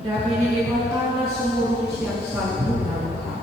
Dami di bawah sumurung siang salbu naruha,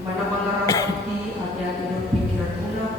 mana mengarang putih ada hidup pikiran ulang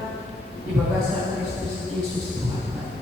di bagasan Kristus Yesus Tuhan.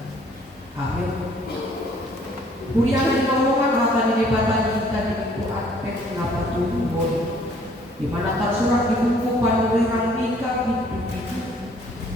Amin. Kurian di ngomongkan hata di batang kita di buku Advent kenapa turun di mana tersurat di buku Panuliran Mika pintu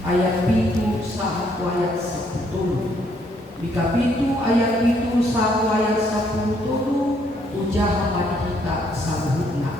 ayat pitu sahaku ayat 10. Mika pintu ayat pitu sahaku ayat 10 ujah madihita samhutna.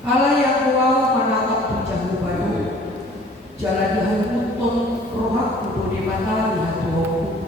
Allah yang kuau menatap pujahu baru jalan dihanutun rohak kudo di mata lihat rohku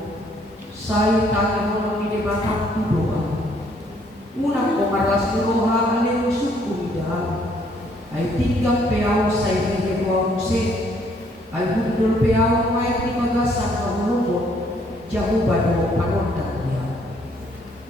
saya tangan menemi di mata kudo unang komarlas roha alih suku dalam ay tinggal peau saya hehe dua musim ay hundul peau may di magasan kahulumot jauh badu panondan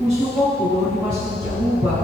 usuko kudo dimas jahuba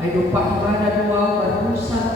ay dopa ibadah dua berurusan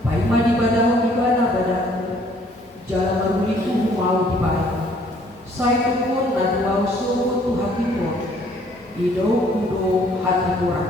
paima di badan ibadah badan jalan beruliku mau dibayar saya pun dan dua usuko tu hati pun idau kudo hati kurang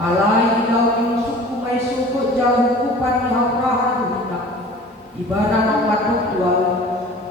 alai idau usuku may suko jauh kupan haurahan hendak ibadah nampak dua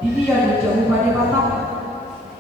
di dia di jauh pada batang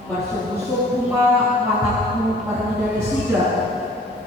masuk-masuk rumah mataku partida kesiga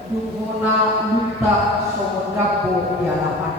Nungona luta somon gapo di halaman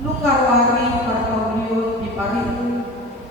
Nungarwari parkaulion di parimu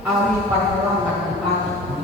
Ari parkelangan di patiku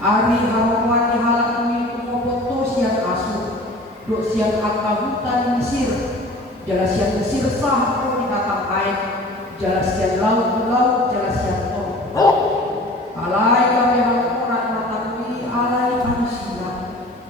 Ari haroman di halaman kumopoto siang asuh Dok siang akahutan Mesir Jala siang Mesir sah di tatang air Jala siang laut jala siang tol Alai kami orang alai manusia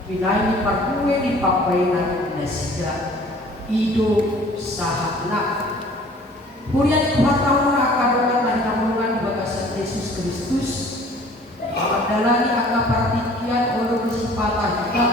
binai parkue di papainan nasiga ido sahana kurian Tuhan kamu akadonan dan kamungan bagasan Yesus Kristus menjalani angka partikian oleh kesempatan kita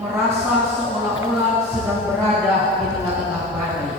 merasa seolah-olah sedang berada di tengah-tengah badai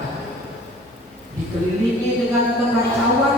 dikelilingi dengan kekacauan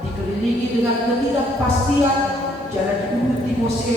dikelilingi dengan ketidakpastian jalan diurut di Mose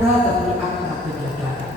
ragam di angka kegagalan.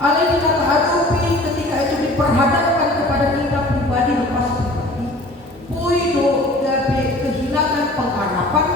Alih dikata adopi ketika itu diperhadapkan kepada kita pribadi lepas pribadi. Puido gabe kehilangan pengharapan,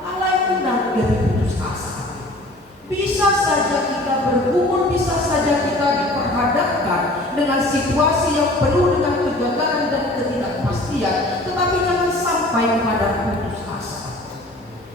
alai undang gabe putus asa. Bisa saja kita bergumul, bisa saja kita diperhadapkan dengan situasi yang penuh dengan kegagalan dan ketidakpastian, tetapi jangan sampai kepada putus asa.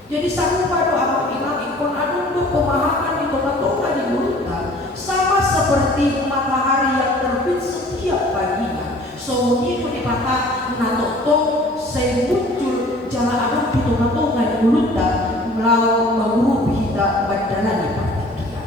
Jadi satu pada amal ilang ikon adun pemahaman di tengah-tengah di mulutnya sama seperti matahari yang terbit setiap paginya. So itu dikata natotong saya muncul jalan adun di tengah-tengah di mulutnya melawan mengurupi kita badalan di partikian.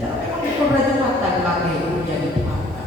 Jangan memang ikon raja mata lagi menjadi mata.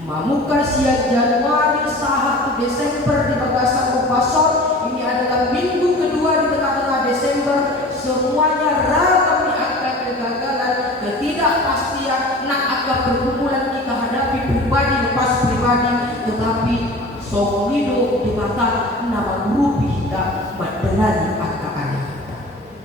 Mamuka siap Januari sahak Desember di bagasan Upasol ini adalah minggu kedua di tengah-tengah Desember semuanya ragam di angka kegagalan ketidakpastian nak akan pergumulan kita hadapi pribadi lepas pribadi tetapi soal hidup di mata nama rupi kita berani angka aneh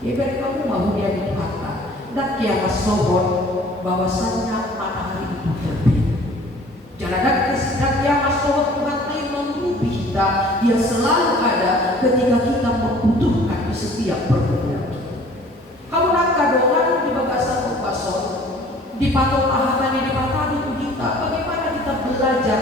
kita kamu mau dia di mata dan kiamat sohor bahwasannya matahari itu terbit jangan dan kiamat sohor Tuhan merupi kita dia selalu ada ketika kita membutuhkan di setiap pergumulan. Kamu nak kadongan di bagasan Upasol, di patok ahatan di mata itu kita, bagaimana kita belajar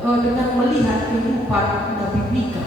dengan melihat kehidupan Nabi Mika.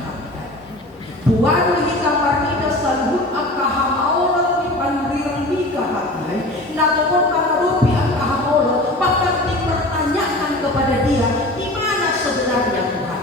Buat kita parida salhut angka hamaola di Panuliran Mika hati, namun kamarupi angka hamaola, bahkan dipertanyakan kepada dia, di mana sebenarnya Tuhan?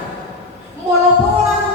Molopolan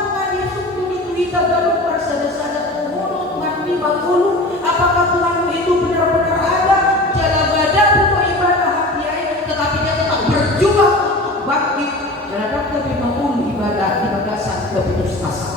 kita baru bersada-sada menghulu Tuhan Bimangulu apakah Tuhan itu benar-benar ada jalan badan untuk ibadah hati tetapi dia tetap berjuang untuk bangkit jalan ke Bimangulu ibadah di bagasan keputus asa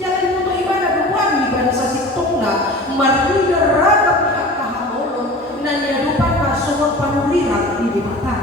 jalan untuk ibadah bukan ibadah sasi tunggal marida ragam di angka hamolon dan yadupan semua panuliran di mata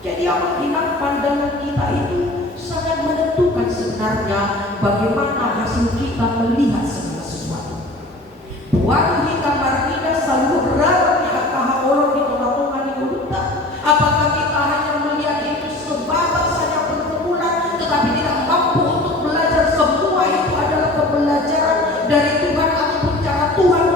jadi apa hilang pandangan kita itu sangat menentukan sebenarnya bagaimana hasil kita melihat segala sesuatu. Buat kita marina selalu ragam di angka hamolon di tengah-tengah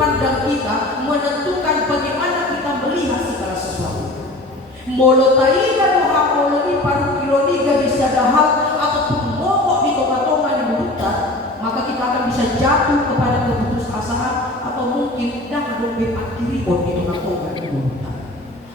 pandang kita menentukan bagaimana kita melihat segala sesuatu. Molotaina doha moloni paru kiloniga bisa dahal ataupun momok di tonga-tonga di mulut, maka kita akan bisa jatuh kepada keputusasaan atau mungkin dah dobe akhiri on di tonga-tonga di mulut.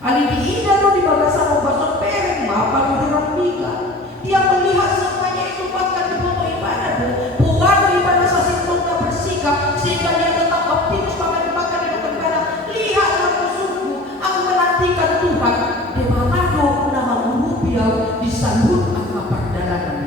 Ali diida do di bagasan obasan pereng mapa di rambika. Dia melihat semuanya itu bahkan di bawah ibadah. Puan ibadah sasintong tak bersikap sehingga dia tetap optimis bahkan di ibadah. Lihatlah musuhku, aku menantikan Tuhan. Demanado nama guru biau disambut angka perjalanan.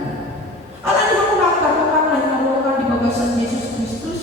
Allah digunakan mengenai nolongan di bagasan Yesus Kristus.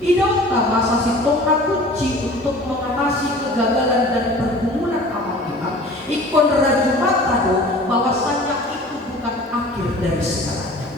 Idong tak masa sintong kunci untuk mengatasi kegagalan dan pergumulan amal kita. Ikon raju mata do bahwasanya itu bukan akhir dari segalanya,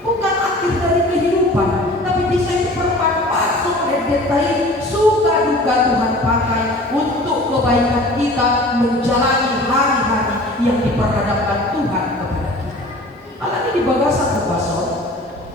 bukan akhir dari kehidupan, tapi bisa dipermanfaatkan oleh detai suka duka Tuhan pakai untuk kebaikan kita menjalani hari-hari yang diperhadapkan Tuhan kepada kita. Apalagi di bagasan Kebason,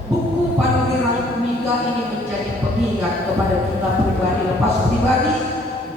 buku Panorama Mika ini menjadi pengingat kepada kita pribadi lepas pribadi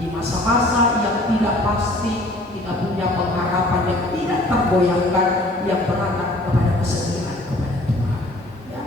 di masa-masa yang tidak pasti. Kita punya pengharapan yang tidak tergoyahkan, yang berangkat kepada kesetiaan kepada Tuhan. Ya.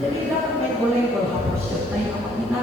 Jadi dalam boleh berhapus sertai apa kita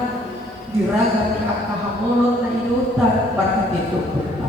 diragam di angka hamolon na inutan berarti itu berita.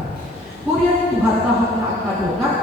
Kemudian Tuhan tahan na angka donat,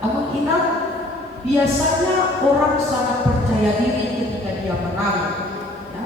amang inang biasanya orang sangat percaya diri ketika dia menang. Ya.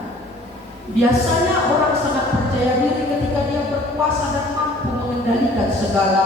Biasanya orang sangat percaya diri ketika dia berkuasa dan mampu mengendalikan segala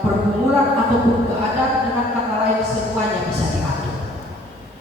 pergumulan ataupun keadaan, dengan kata lain semuanya bisa diatur.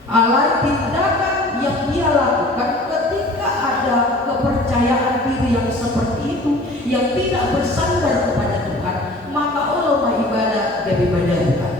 Alai tindakan yang dia lakukan ketika ada kepercayaan diri yang seperti itu, yang tidak bersandar kepada Tuhan, maka Allah ibadah dari ibadah.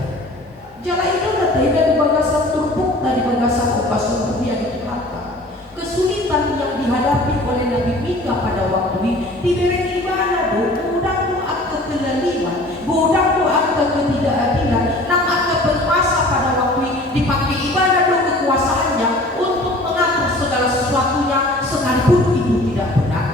Jala itu tidak di bagasan turpuk tadi bagasan opas yang dikata. Kesulitan yang dihadapi oleh Nabi Mika pada waktu ini diberi ibadah udang tu akte kelaliman, udang tu akte ketidakadilan, nak akte berkuasa pada waktu ini dipakai ibadah do kekuasaannya untuk mengatur segala sesuatunya sekalipun itu tidak benar.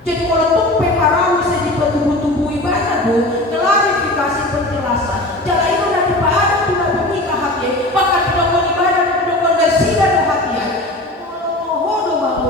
Jadi kalau tumpe parawi saja tubuh-tubuh ibadah do klarifikasi penjelasan jala itu dari Pak Adam tu Nabi Mika hati bahkan tidak ibadah tidak bersida do hati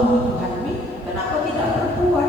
Tuhan ini, kenapa tidak berbuat?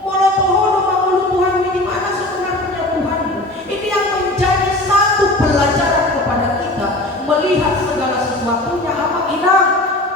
Molotohono mangulu Tuhan ini di mana sebenarnya Tuhan? Ini yang menjadi satu pelajaran kepada kita melihat segala sesuatunya amat indah.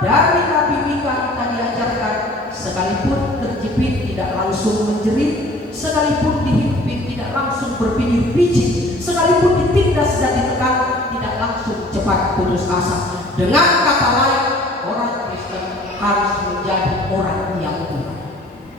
Dari Nabi Mika kita diajarkan sekalipun terjepit tidak langsung menjerit, sekalipun dihimpit tidak langsung berpikir biji, sekalipun ditindas dan ditekan tidak langsung cepat putus asa. Dengan kata lain, orang Kristen harus menjadi orang yang Tuhan.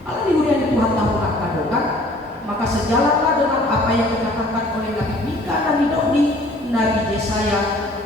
Allah diberikan Tuhan tahu akan doa, maka sejalanlah dengan apa yang dikatakan oleh Nabi Mika dan Nabi Yesaya.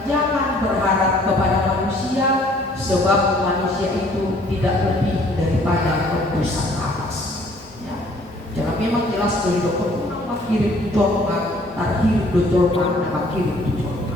Jangan berharap kepada manusia, sebab manusia itu tidak lebih daripada utusan atas. Ya. Jangan memang jelas dari dokter nama kirim jorma, tarhir do jorma nama kirim do jorma.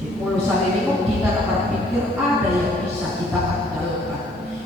Jadi mulusan ini kok kita tak berpikir ada yang bisa kita andalkan.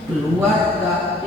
Keluarga,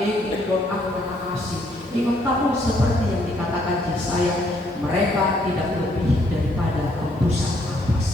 don anak asing. Ingin tahu seperti yang dikatakan Yesaya, mereka tidak lebih daripada utusan atas.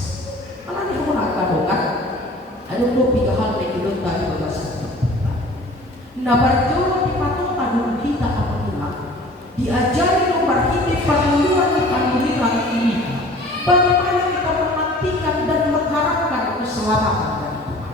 Kalau dia mengatakan doa, ada 3 hal yang kita tadi bagasan. Nah, berjoro di patung tadung kita apa pulang, diajari nomor hidup panduan di panduan ini. Bagaimana kita menantikan dan mengharapkan keselamatan dari Tuhan.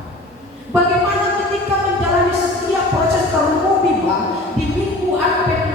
Bagaimana ketika menjalani setiap proses terumumima di minggu Advent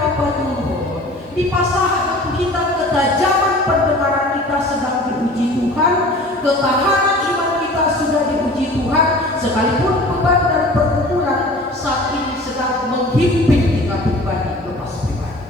di pasahan kita ketajaman pendengaran kita sedang diuji Tuhan, ketahanan iman kita sudah diuji Tuhan, sekalipun beban dan pergumulan saat ini sedang menghimpit kita pribadi lepas pribadi.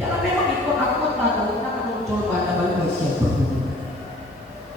Jangan memang ikut anggota kalau kita akan mencoba dalam usia pergumulan.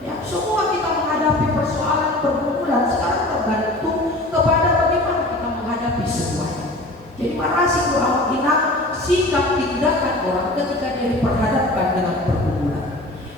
Ya, semua kita menghadapi persoalan pergumulan sekarang tergantung kepada bagaimana kita menghadapi semuanya. Jadi marasi doa kita sikap tindakan orang ketika dia diperhadapkan dengan pergumulan.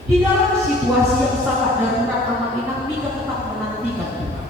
Di dalam situasi yang sangat darurat amat inang kita tetap menantikan Tuhan.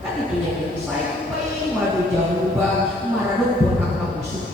Kan itu yang saya madu jauh maradu pun akan musuh.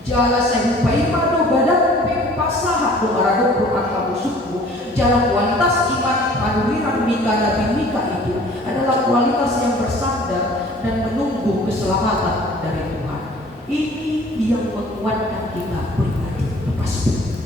Jala sahupai mado badan pasahat do arado pro angka musuhku. Jala kualitas iman panuwiran Mika Nabi Mika itu adalah kualitas yang bersandar dan menunggu keselamatan dari Tuhan. Ini yang menguatkan kita pribadi lepas pribadi.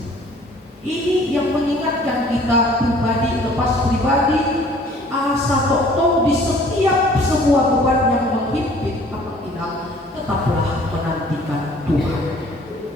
Ini yang mengingatkan kita pribadi lepas pribadi. Asa tok di setiap semua beban yang menghimpit amak inang, tetaplah menantikan Tuhan.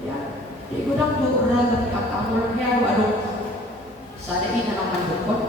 Ya, di gudang jo ragam akamulnya aduh. Sada ina naman dokon.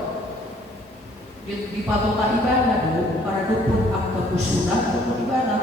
Di patota ibadah do para dukun akta kusunan dukun ibadah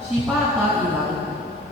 si pata ilang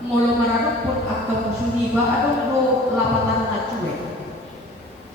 molo maradok pun akta kusuniba adong do lapatan na cuek.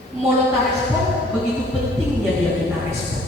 Molo ta respon begitu pentingnya dia kita respon.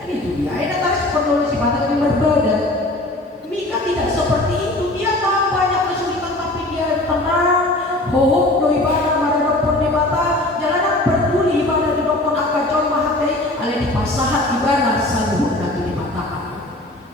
Kan itu dia. Ada respon oleh si mata lebih berbeda. Mika tidak seperti itu. Dia tahu banyak kesulitan tapi dia tenang. Hohop do ibadah maradok di mata. Jalanan peduli ibadah di dokon akajol mahakai. Ale di pasahat ibadah saluhur nanti di mata.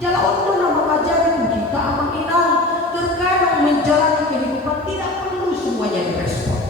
Jala ondo na mengajari kita amang inang. Terkadang menjalani kehidupan tidak perlu semuanya direspon.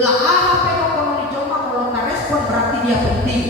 Lah apa yang kalau dicoba kalau tak respon berarti dia penting.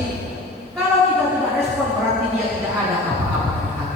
Kalau kita tidak respon berarti dia tidak ada apa-apa.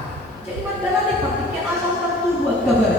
Jadi menjalani praktiknya asal tentu buat kabar.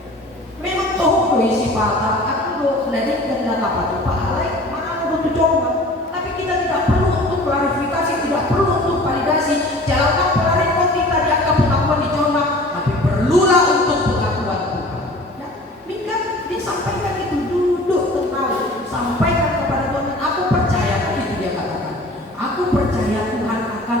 Memang toh isi patah akan do lading dan data pada pak alai mana butuh coba. Tapi kita tidak perlu untuk klarifikasi, tidak perlu untuk validasi. Jalankan pelarian kita dianggap pengakuan dicoba, tapi perlulah untuk pengakuan Tuhan. Ya, Mika disampaikan itu duduk tenang, sampaikan kepada Tuhan. Aku percaya itu dia katakan. Aku percaya Tuhan akan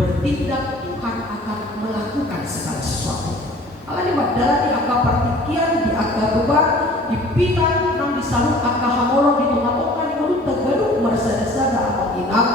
bertindak, Tuhan akan melakukan segala sesuatu. Kalau di Magdala di angka partikian, di angka beban, di pitan, nang disalur angka hamolong di tengah-tengah di mulut tegaluk mersada-sada amat inang.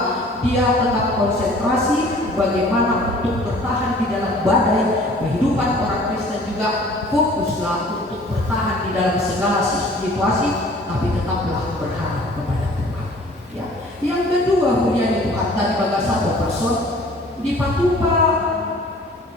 Dia tetap konsentrasi bagaimana untuk bertahan di dalam badai kehidupan orang Kristen, juga fokuslah untuk bertahan di dalam segala situasi, tapi tetaplah berharap kepada Tuhan. Ya. Yang kedua punya Tuhan tadi bagasan berperson di patupa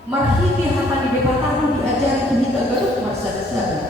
marhiti hata di depataru diajari kita garuk marsada-sada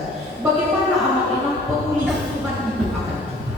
bagaimana amat inang pemulihan Tuhan itu akan kita.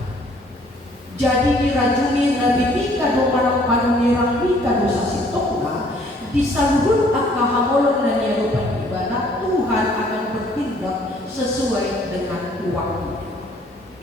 Jadi dirajumi Nabi Mika do marang panunirang Mika dosa sitokna disaluhur akka hamolon dan yarupan ibadah, Tuhan akan bertindak sesuai dengan waktu.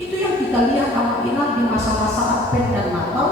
Itu yang kita lihat amat inang di masa-masa Advent dan Natal,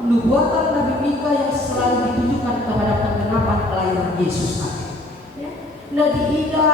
nubuatan Nabi Mika yang selalu ditujukan kepada penggenapan kelahiran Yesus akhir. Ya. Nah di ida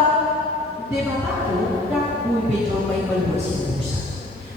demataru dan bui bejol Bible bersih dosa.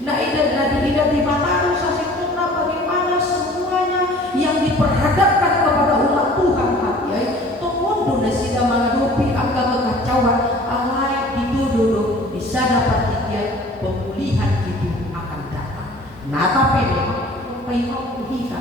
Nah di ida demataru sasituna bagaimana semuanya yang diperhadapkan kepada umat Tuhan ya. Tomondo na sida menghadapi angka kekacauan alai dituduh bisa dapat dia pemulihan itu akan datang. Nah tapi memang mau kita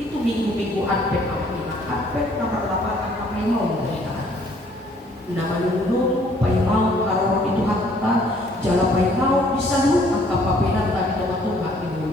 itu minggu-minggu Advent Advent nomor 8 kami mau kita nama lulu paimau karo itu hatta jala paimau bisa lu angka papinan tadi teman-teman itu.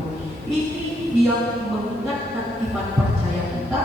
Ini yang mengingatkan iman percaya kita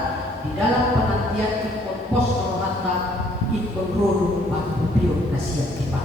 di dalam penantian pos hatta ikbrodu pangupio nasihat kita.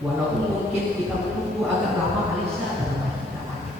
Walaupun mungkin kita menunggu agak lama Alisa dan kita lagi.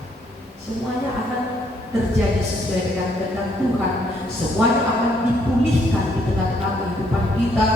Semuanya akan terjadi sesuai dengan kehendak Tuhan. Semuanya akan dipulihkan di tengah-tengah kehidupan kita.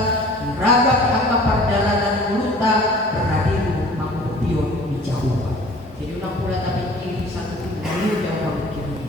Raga angka perjalanan muruta beradiru mangupio di Jawa. Jadi orang pula tapi kiri satu kiri Jawa kiri.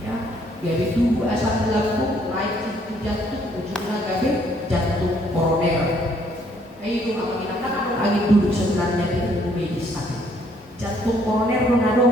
Ya, jadi itu asal laku naik jantung ujungnya gabe jantung koroner. Itu kalau kita kan angin duduk sebenarnya di ilmu medis tadi. Jantung koroner menado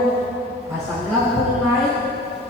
asam lambung naik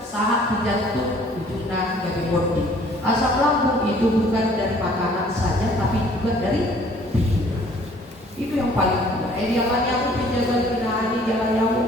saat di jantung ujungnya gabe bodi. Asam lambung itu bukan dari makanan saja tapi juga dari pikiran. Itu yang paling penting. Jalan yang jalan binahani jalan yang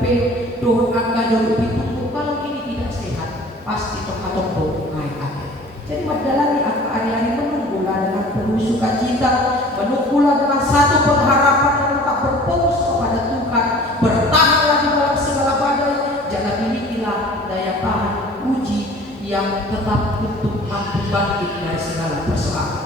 doh angka jauh ditunggu. Kalau ini tidak sehat pasti toko-toko naik aja. Jadi Magdalani hari-hari menunggulah dengan penuh sukacita, menunggulah dengan satu pengharapan yang tetap berfokus kepada Tuhan, bertahanlah di dalam segala badai, jangan milikilah daya tahan uji yang tetap untuk mampu bangkit dari segala persoalan.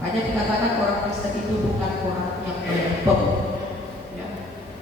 Makanya dikatakan orang Kristen itu bukan orang yang melempem. Ya.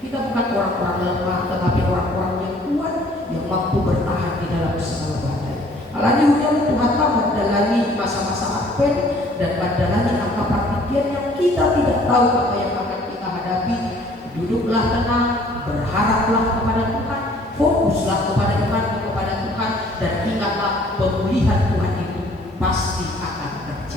Kita bukan orang-orang lemah, tetapi orang-orang yang kuat, yang mampu bertahan di dalam segala badai. Alanya Tuhanlah menjalani masa-masa Advent dan menjalani angka perhatian yang kita tidak tahu apa yang akan kita hadapi. Duduklah tenang, berharaplah